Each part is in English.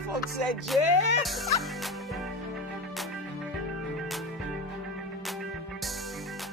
folks said, Jen.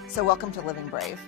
So welcome to Living Brave.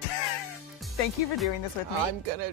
Thank you for doing this with me. I'm going to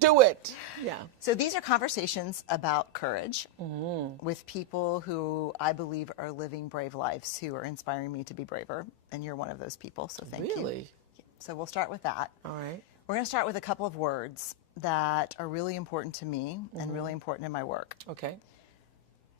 do it. Yeah. So these are conversations about courage with people who I believe are living brave lives, who are inspiring me to be braver. And you're one of those people, so thank you. Really? So we'll start with that. All right. We're going to start with a couple of words that are really important to me and really important in my work. Okay.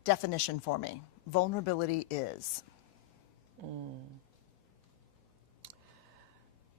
Definition for me. Vulnerability is?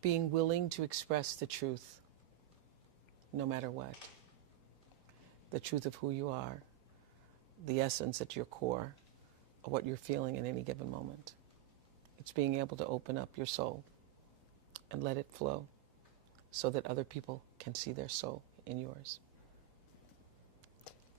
Being willing to express the truth, no matter what. The truth of who you are, the essence at your core of what you're feeling in any given moment. It's being able to open up your soul and let it flow so that other people can see their soul in yours.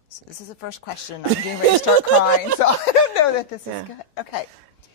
So this is the first question. I'm getting ready to start crying, so I don't know that this is good. Okay.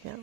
Yeah.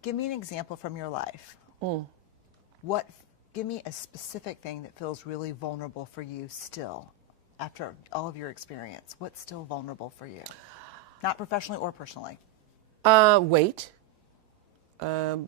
Give me an example from your life. Give me a specific thing that feels really vulnerable for you still, after all of your experience. What's still vulnerable for you? Not professionally or personally. Weight.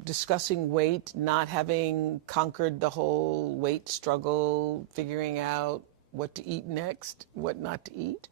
Discussing weight, not having conquered the whole weight struggle, figuring out what to eat next, what not to eat.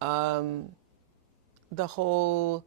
The whole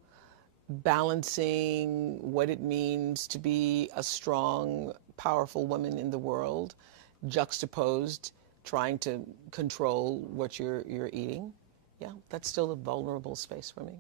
balancing what it means to be a strong, powerful woman in the world, juxtaposed, trying to control what you're eating. Yeah, that's still a vulnerable space for me.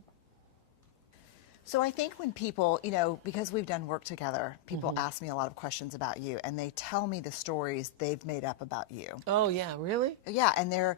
So I think when people, because we've done work together, people ask me a lot of questions about you, and they tell me the stories they've made up about you. Oh, yeah, really? Yeah, and they're,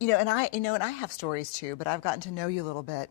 and I have stories too, but I've gotten to know you a little bit.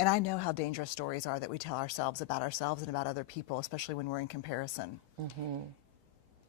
And I know how dangerous stories are that we tell ourselves and about other people, especially when we're in comparison.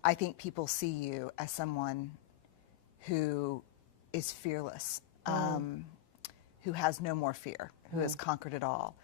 I think people see you as someone who is fearless, who has no more fear, who has conquered it all.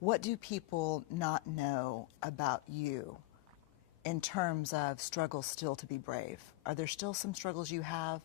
What do people not know about you in terms of struggles still to be brave? Are there still some struggles you have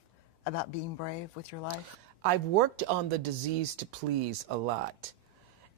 about being brave with your life? I've worked on the disease to please a lot.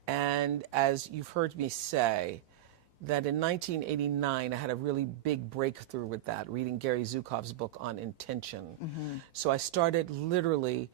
And as you've heard me say, that in 1989, I had a really big breakthrough with that, reading Gary Zukav's book on intention. So I started literally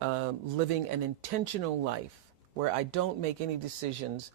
living an intentional life where I don't make any decisions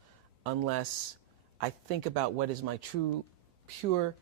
unless I think about what is my true, pure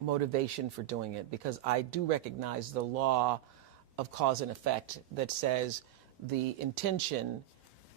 motivation for doing it. Because I do recognize the law of cause and effect that says the intention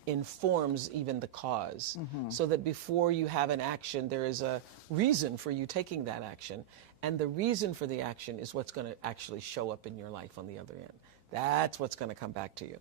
informs even the cause, so that before you have an action, there is a reason for you taking that action. And the reason for the action is what's going to actually show up in your life on the other end. That's what's going to come back to you,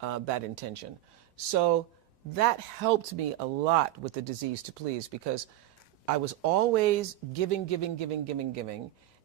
that intention. So that helped me a lot with the disease to please, because I was always giving.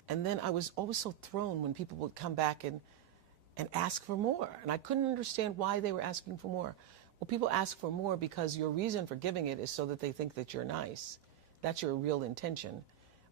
And then I was always so thrown when people would come back and ask for more. And I couldn't understand why they were asking for more. Well, people ask for more because your reason for giving it is so that they think that you're nice. That's your real intention.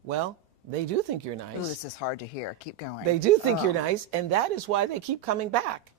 Well, they do think you're nice. Ooh, this is hard to hear. Keep going. They do think you're nice, and that is why they keep coming back.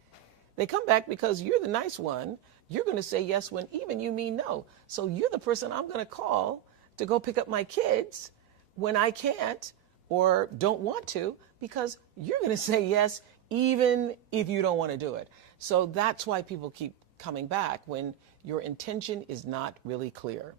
They come back because you're the nice one. You're going to say yes when even you mean no. So you're the person I'm going to call to go pick up my kids when I can't or don't want to, because you're going to say yes even if you don't want to do it. So that's why people keep coming back, when your intention is not really clear.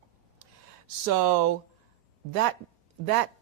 So that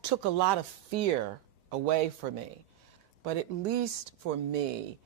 took a lot of fear away from me. But at least for me,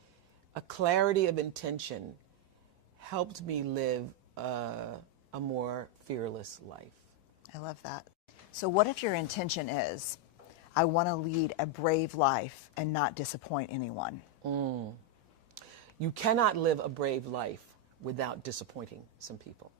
a clarity of intention helped me live a more fearless life. I love that. So what if your intention is, I want to lead a brave life and not disappoint anyone? You cannot live a brave life without disappointing some people.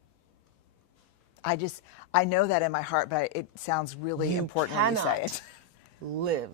I know that in my heart, but it sounds really important when you say it. Live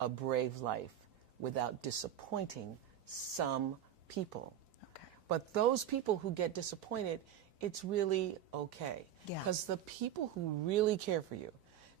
a brave life without disappointing some people. Okay. But those people who get disappointed, it's really okay. Yeah. Because the people who really care for you,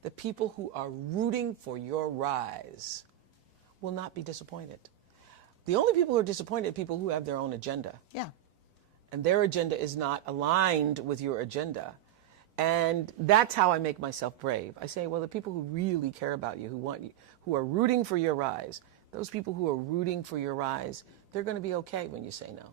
the people who are rooting for your rise, will not be disappointed. The only people who are disappointed are people who have their own agenda. Yeah. And their agenda is not aligned with your agenda. And that's how I make myself brave. I say, well, the people who really care about you, who want you, who are rooting for your rise, those people who are rooting for your rise, they're going to be okay when you say no.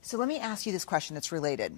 So let me ask you this question that's related.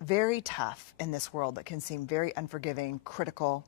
Very tough in this world that can seem very unforgiving, critical,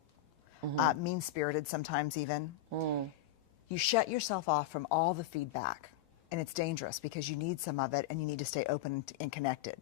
mean-spirited sometimes even. You shut yourself off from all the feedback, and it's dangerous because you need some of it and you need to stay open and connected.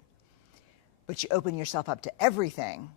But you open yourself up to everything,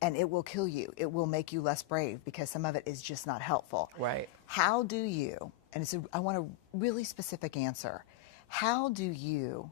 and it will kill you. It will make you less brave because some of it is just not helpful. Right. How do you, and I want a really specific answer, how do you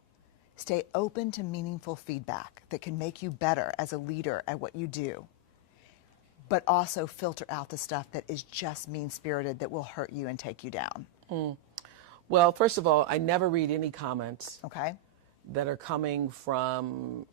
stay open to meaningful feedback that can make you better as a leader at what you do, but also filter out the stuff that is just mean-spirited that will hurt you and take you down? Well, first of all, I never read any comments Okay. that are coming from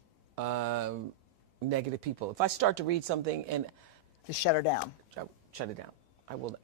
negative people. If I start to read something and Just shut her down. shut it down, I will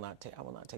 not take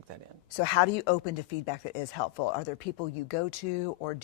that in. So how do you open to feedback that is helpful? Are there people you go to, or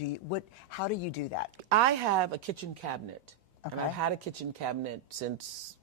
how do you do that? I have a kitchen cabinet, and Okay. I've had a kitchen cabinet since,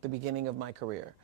the beginning of my career.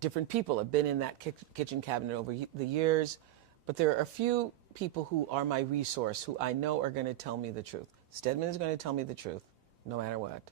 Different people have been in that kitchen cabinet over the years, but there are a few people who are my resource, who I know are going to tell me the truth. Stedman is going to tell me the truth, no matter what.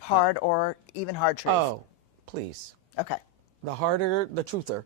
Hard or even hard truth? Oh, please. Okay. The harder, the truther.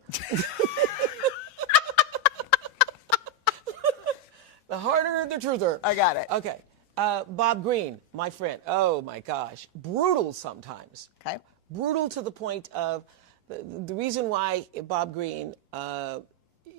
The harder, the truther. I got it. Okay. Bob Green, my friend. Oh, my gosh. Brutal sometimes. Okay. Brutal to the point of the reason why Bob Green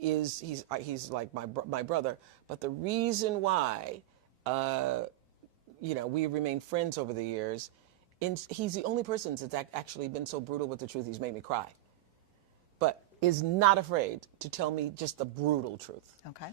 he's like my brother, but the reason why we remain friends over the years, he's the only person that's actually been so brutal with the truth. He's made me cry, but is not afraid to tell me just the brutal truth. Okay.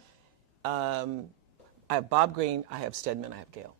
I have Bob Green, I have Stedman, I have Gail,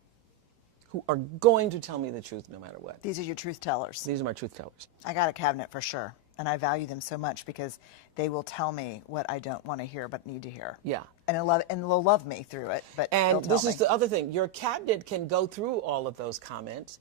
who are going to tell me the truth no matter what. These are your truth tellers. These are my truth tellers. I got a cabinet for sure, and I value them so much because they will tell me what I don't want to hear but need to hear. Yeah. And they'll love me through it, but And they'll this tell is me. the other thing. Your cabinet can go through all of those comments,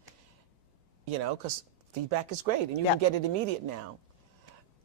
because feedback is great, and you can get it immediate now.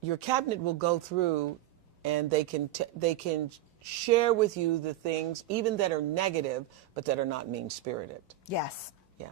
Your cabinet will go through, and they can share with you the things, even that are negative, but that are not mean-spirited. Yes. Yeah.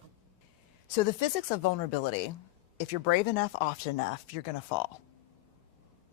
So the physics of vulnerability, if you're brave enough, often enough, you're going to fall.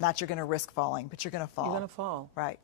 Not you're going to risk falling, but you're going to fall. You're going to fall. Right.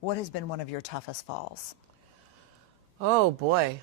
What has been one of your toughest falls? Oh, boy.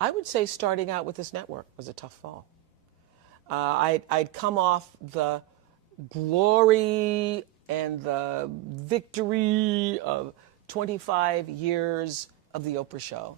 I would say starting out with this network was a tough fall. I'd come off the glory and the victory of 25 years of the Oprah Show,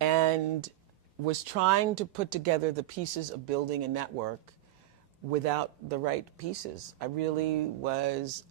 and was trying to put together the pieces of building a network without the right pieces. I really was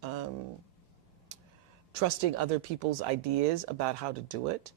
trusting other people's ideas about how to do it,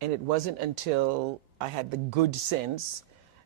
and it wasn't until I had the good sense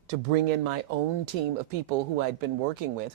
to bring in my own team of people whom I'd been working with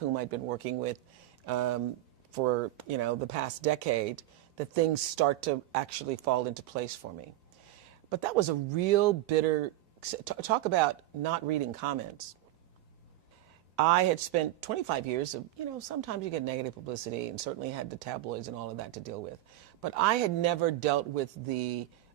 for the past decade, that things start to actually fall into place for me. But that was a real bitter, talk about not reading comments. I had spent 25 years of, sometimes you get negative publicity, and certainly had the tabloids and all of that to deal with. But I had never dealt with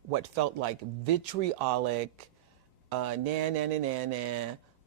what felt like vitriolic,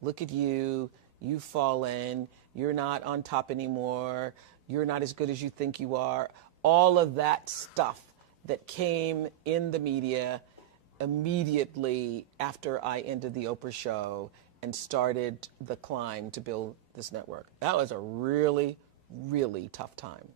look at you, you've fallen, you're not on top anymore, you're not as good as you think you are. All of that stuff that came in the media immediately after I ended the Oprah Show and started the climb to build this network. That was a really, really tough time.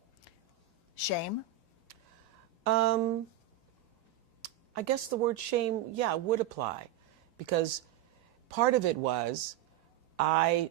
Shame? I guess the word shame, would apply, because part of it was I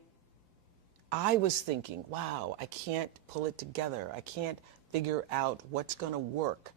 was thinking, wow, I can't pull it together. I can't figure out what's going to work.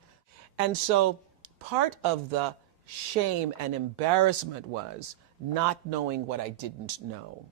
And so part of the shame and embarrassment was not knowing what I didn't know.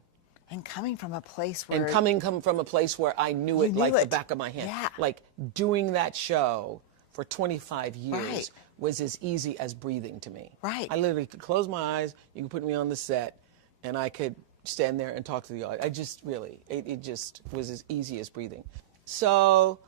And coming from a place where... And coming from a place where I knew it like the back of my hand. Yeah. Like doing that show for 25 years Right. was as easy as breathing to me. Right. I literally could close my eyes, you could put me on the set, and I could stand there and talk to the audience. I just really, it just was as easy as breathing. So,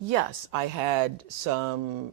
yes, I had some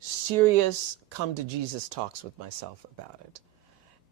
serious come to Jesus talks with myself about it.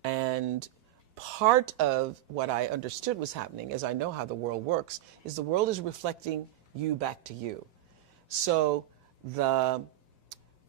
And part of what I understood was happening, as I know how the world works, is the world is reflecting you back to you. So the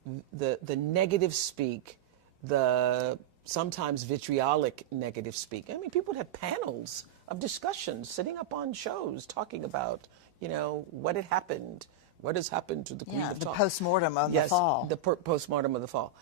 negative speak, the sometimes vitriolic negative speak. I mean, people have panels of discussions sitting up on shows talking about, you know, what had happened, what has happened to the Queen of the Talk. postmortem of the fall. The postmortem of the fall.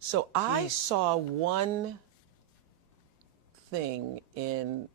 So I saw one thing in,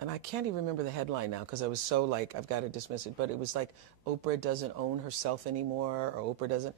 and I can't even remember the headline now because I was so like, I've got to dismiss it, but it was like, Oprah doesn't own herself anymore, or Oprah doesn't,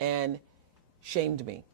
and shamed me.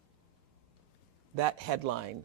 That headline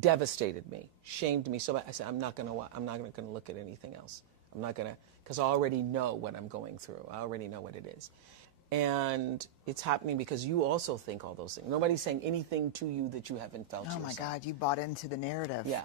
devastated me, shamed me. So I said, I'm not going to look at anything else. I'm not going to, because I already know what I'm going through. I already know what it is. And it's happening because you also think all those things. Nobody's saying anything to you that you haven't felt yourself. Oh my God, you bought into the narrative. Yeah.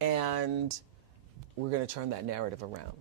And we're going to turn that narrative around.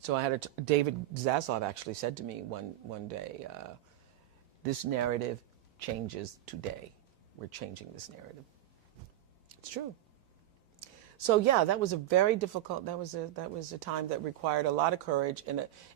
So I had David Zaslav actually said to me one day, this narrative changes today. We're changing this narrative. It's true. So yeah, that was a very difficult. That was a time that required a lot of courage,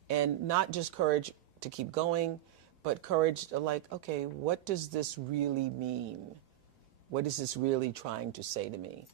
and not just courage to keep going, but courage to like, okay, what does this really mean? What is this really trying to say to me?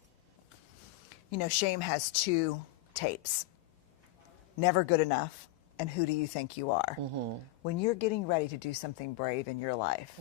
You know, shame has two tapes: Never Good Enough and Who Do You Think You Are? Mm-hmm. When you're getting ready to do something brave in your life,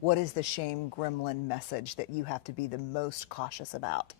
what is the shame gremlin message that you have to be the most cautious about?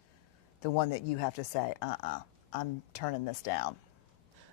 The one that you have to say, I'm turning this down.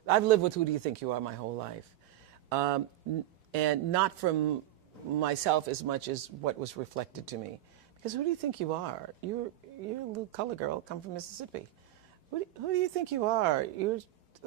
I've lived with Who Do You Think You Are my whole life. And not from myself as much as what was reflected to me. Because who do you think you are? You're a little color girl, come from Mississippi. Who do you think you are? You're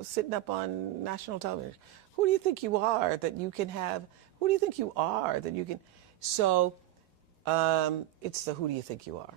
sitting up on national television. Who do you think you are that you can have? Who do you think you are that you can? So it's the who do you think you are.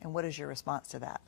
And what is your response to that?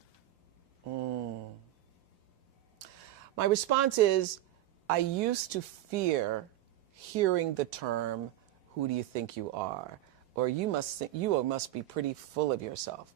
My response is, I used to fear hearing the term, who do you think you are? Or you must be pretty full of yourself.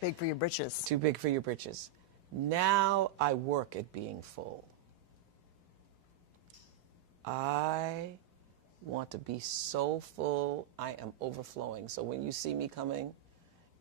Big for your britches. Too big for your britches. Now I work at being full. I want to be so full, I am overflowing. So when you see me coming,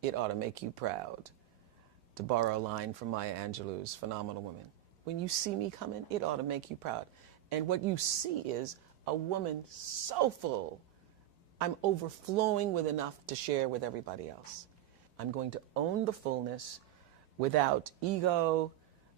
it ought to make you proud. To borrow a line from Maya Angelou's Phenomenal Woman. When you see me coming, it ought to make you proud. And what you see is a woman so full, I'm overflowing with enough to share with everybody else. I'm going to own the fullness without ego,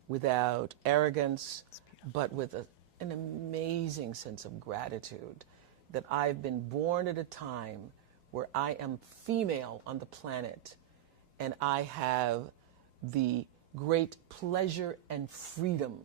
without arrogance, but with an amazing sense of gratitude that I've been born at a time where I am female on the planet, and I have the great pleasure and freedom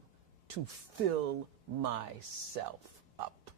to fill myself up.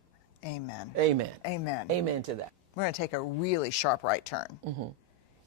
Amen. Amen. Amen. Amen to that. We're going to take a really sharp right turn. Mm-hmm.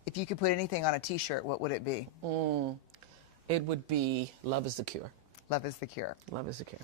If you could put anything on a T-shirt, what would it be? It would be Love is the Cure. Love is the Cure. Love is the Cure.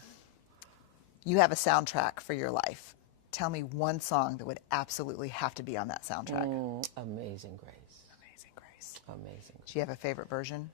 You have a soundtrack for your life. Tell me one song that would absolutely have to be on that soundtrack. Amazing Grace. Amazing Grace. Amazing. Do you have a favorite version?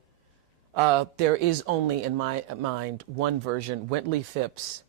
There is only, in my mind, one version. Wintley Phipps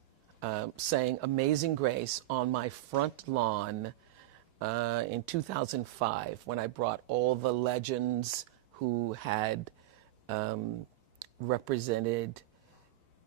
sang Amazing Grace on my front lawn in 2005 when I brought all the legends who had represented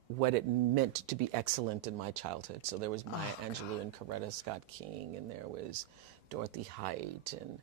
what it meant to be excellent in my childhood. So there was Maya Angelou and Coretta Scott King, and there was Dorothy Height, and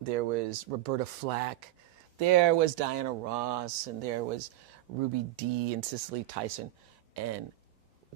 there was Roberta Flack. There was Diana Ross, and there was Ruby Dee and Cicely Tyson, and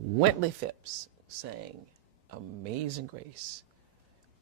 Wintley Phipps sang Amazing Grace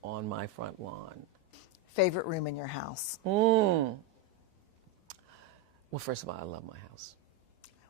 on my front lawn. Favorite room in your house? Well, first of all, I love my house.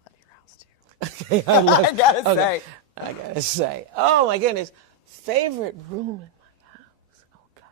I love your house too. Okay, I love. I gotta okay, say. I gotta say. Oh my goodness, favorite room in my house. Oh God,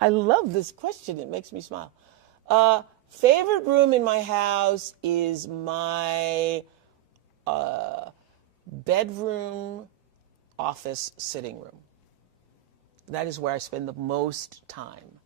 I love this question. It makes me smile. Favorite room in my house is my bedroom, office, sitting room. That is where I spend the most time.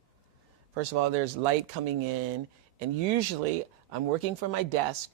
First of all, there's light coming in, and usually I'm working from my desk,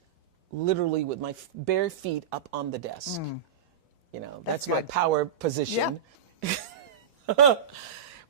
literally with my bare feet up on the desk. You know, that's my power position. Yeah.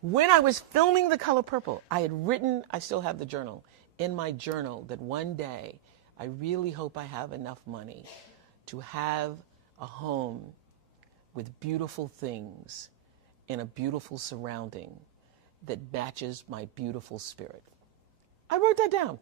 When I was filming The Color Purple, I had written, I still have the journal, in my journal that one day I really hope I have enough money to have a home with beautiful things in a beautiful surrounding that matches my beautiful spirit. I wrote that down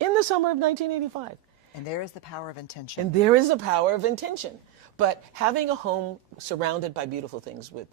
in the summer of 1985. And there is the power of intention. And there is the power of intention. But having a home surrounded by beautiful things with,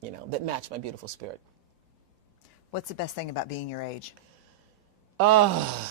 you know, that match my beautiful spirit. What's the best thing about being your age? Oh,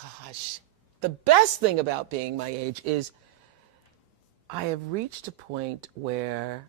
gosh. The best thing about being my age is I have reached a point where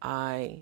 I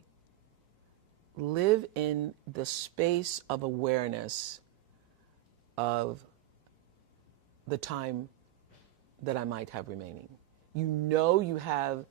live in the space of awareness of the time that I might have remaining. You know you have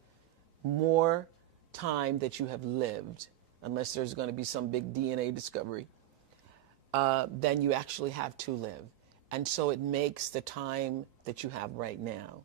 more time that you have lived, unless there's going to be some big DNA discovery, than you actually have to live. And so it makes the time that you have right now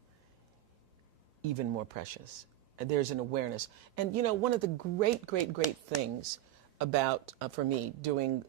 even more precious. And there's an awareness. And, you know, one of the great, great, great things about, for me, doing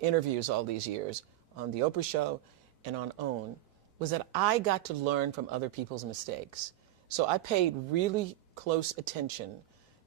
interviews all these years on The Oprah Show and on OWN, was that I got to learn from other people's mistakes. So I paid really close attention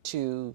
to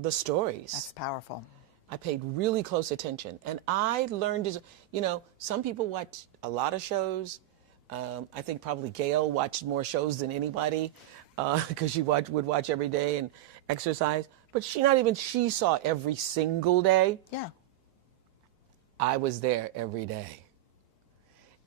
the stories. That's powerful. I paid really close attention. And I learned, you know, some people watch a lot of shows. I think probably Gail watched more shows than anybody because she would watch every day and exercise. But she saw every single day. Yeah. I was there every day.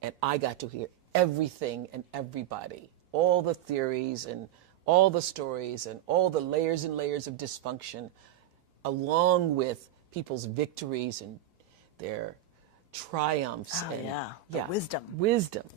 And I got to hear everything and everybody, all the theories and all the stories and all the layers and layers of dysfunction, along with people's victories and their triumphs. Oh, and, yeah. The wisdom. Wisdom.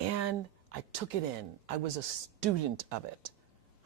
And I took it in. I was a student of it.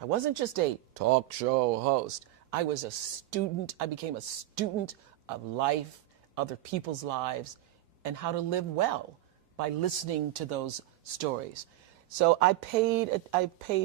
I wasn't just a talk show host. I was a student. I became a student of life, other people's lives, and how to live well by listening to those stories. So I paid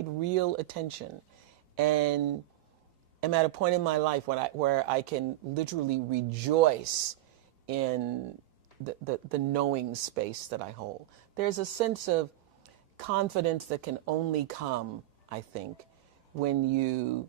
real attention, and am at a point in my life where I can literally rejoice in the knowing space that I hold. There's a sense of confidence that can only come, I think, when you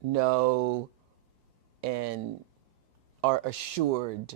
know and are assured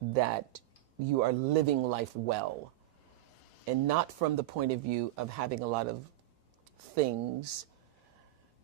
that you are living life well, and not from the point of view of having a lot of things,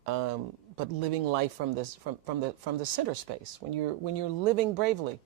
but living life from the center space. When you're living bravely,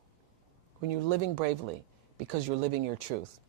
because you're living your truth.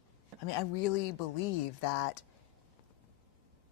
I mean, I really believe that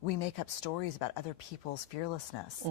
we make up stories about other people's fearlessness,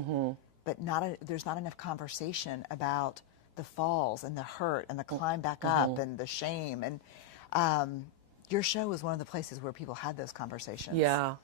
but there's not enough conversation about the falls and the hurt and the climb back up and the shame. And your show was one of the places where people had those conversations. Yeah,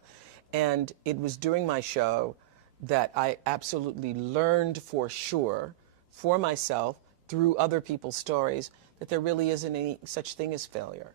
and it was during my show that I absolutely learned for sure, for myself, through other people's stories, that there really isn't any such thing as failure.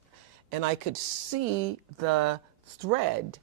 And I could see the thread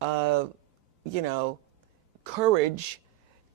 of, you know, courage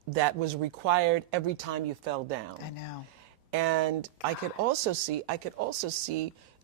that was required every time you fell down. I know. And I could also see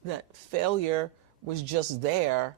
that failure was just there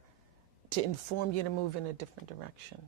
to inform you to move in a different direction.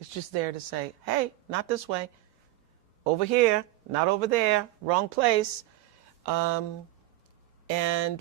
It's just there to say, hey, not this way, over here, not over there, wrong place. And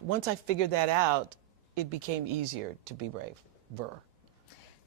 once I figured that out, it became easier to be braver.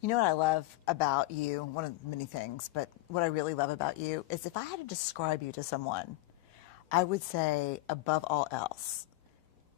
You know what I love about you, one of many things, but what I really love about you is if I had to describe you to someone, I would say above all else,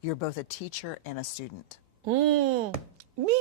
you're both a teacher and a student. Me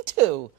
too.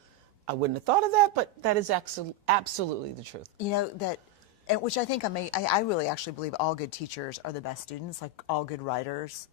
I wouldn't have thought of that, but that is absolutely the truth. You know, that, and which I think I really actually believe all good teachers are the best students, like all good writers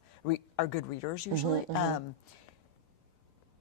are good readers usually.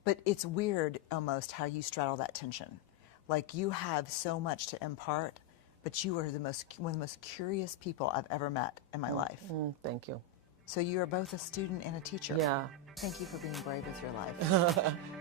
But it's weird almost how you straddle that tension. Like you have so much to impart, but you are one of the most curious people I've ever met in my life. Thank you. So you are both a student and a teacher. Yeah. Thank you for being brave with your life.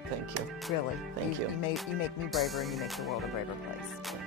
Thank you. Really. Thank you. You make me braver, and you make the world a braver place.